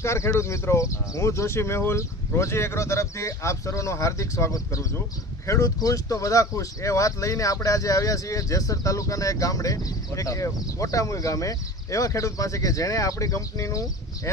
નમસ્કાર ખેડૂત મિત્રો, હું જોશી મેહુલ રોજી એગ્રો તરફથી આપ સર્વનું હાર્દિક સ્વાગત કરું છું. ખેડૂત ખુશ તો બધા ખુશ એ વાત લઈને આપણે આજે આવ્યા છીએ જેસર તાલુકાના એક ગામડે, એક કોટામુઈ ગામે, એવા ખેડૂત પાસે કે જેણે આપણી કંપનીનું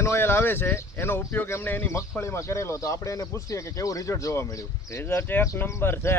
NOL આવે છે એનો ઉપયોગ એમણે એની મગફળીમાં કરેલો. તો આપણે એને પૂછીએ કે કેવું રિઝલ્ટ જોવા મળ્યું. રિઝલ્ટ એક નંબર છે.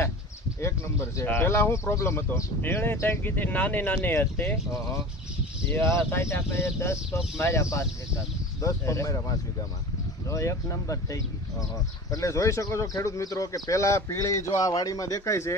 એક નંબર છે. પહેલા શું પ્રોબ્લેમ હતો? પીળી થઈ ગઈ હતી, નાની નાની હતી. એ આ સાઈડ આપણે 10 પંપ માર્યા 5 વીઘામાં. 10 પંપ માર્યા 5 વીઘામાં. તો એક નંબર થઈ ગઈ. એટલે જોઈ શકો છો ખેડૂત મિત્રો કે પહેલા પીળી જો આ વાડીમાં દેખાય છે,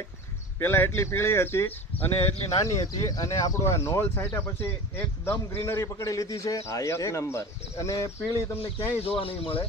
પહેલા એટલી પીળી હતી અને એટલી નાની હતી, અને આપણું આ નોલ છાંટ્યા પછી એકદમ ગ્રીનરી પકડી લીધી છે. હા, એક નંબર. અને પીળી તમને ક્યાંય જોવા નહીં મળે.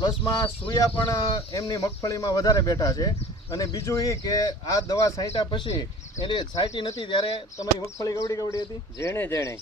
પ્લસમાં સૂયા પણ એમની મગફળીમાં વધારે બેઠા છે. અને બીજું એ કે આ દવા છાંટ્યા પછી એની છાંટી નથી ત્યારે તમારી મગફળી ગવડી હતી, ઝીણી ઝીણી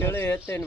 પીળી હતી ને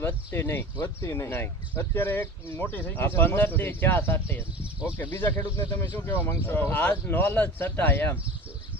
વધતી નહીં. અત્યારે એક મોટી થઈ ગઈ છે. 15 થી 4 સાટી. ઓકે, બીજા ખેડૂતને તમે શું કહેવા માંગશો? આજ નોલ જ છટાય એમ.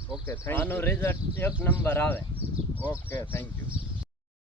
Okay, thank you. આનું રિઝલ્ટ એક નંબર આવે. Okay, thank you.